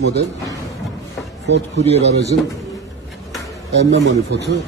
model Ford Courier aracın emme manifoldu.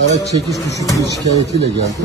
Araç çekiş düşüklüğü şikayetiyle geldi.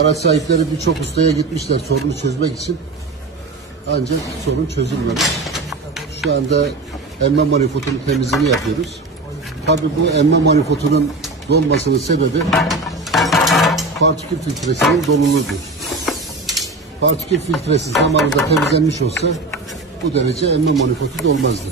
Araç sahipleri birçok ustaya gitmişler sorunu çözmek için. Ancak sorun çözülmedi. Şu anda emme manifoldunun temizliğini yapıyoruz. Tabii bu emme manifoldunun dolmasının sebebi partikül filtresinin doluluğudur. Partikül filtresi zamanında temizlenmiş olsa bu derece emme manifoldu dolmazdı.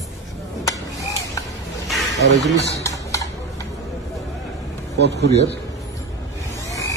Aracımız Ford Courier.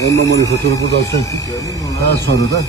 Emme manifoldunu buradan söktük. Daha sonra da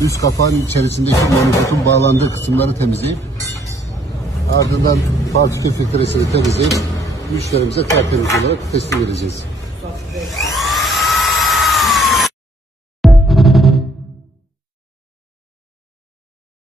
üst kapağın içerisindeki manifoldun bağlandığı kısımları temizleyip ardından partikül filtresini temizleyip müşterimize tertemiz olarak teslim edeceğiz.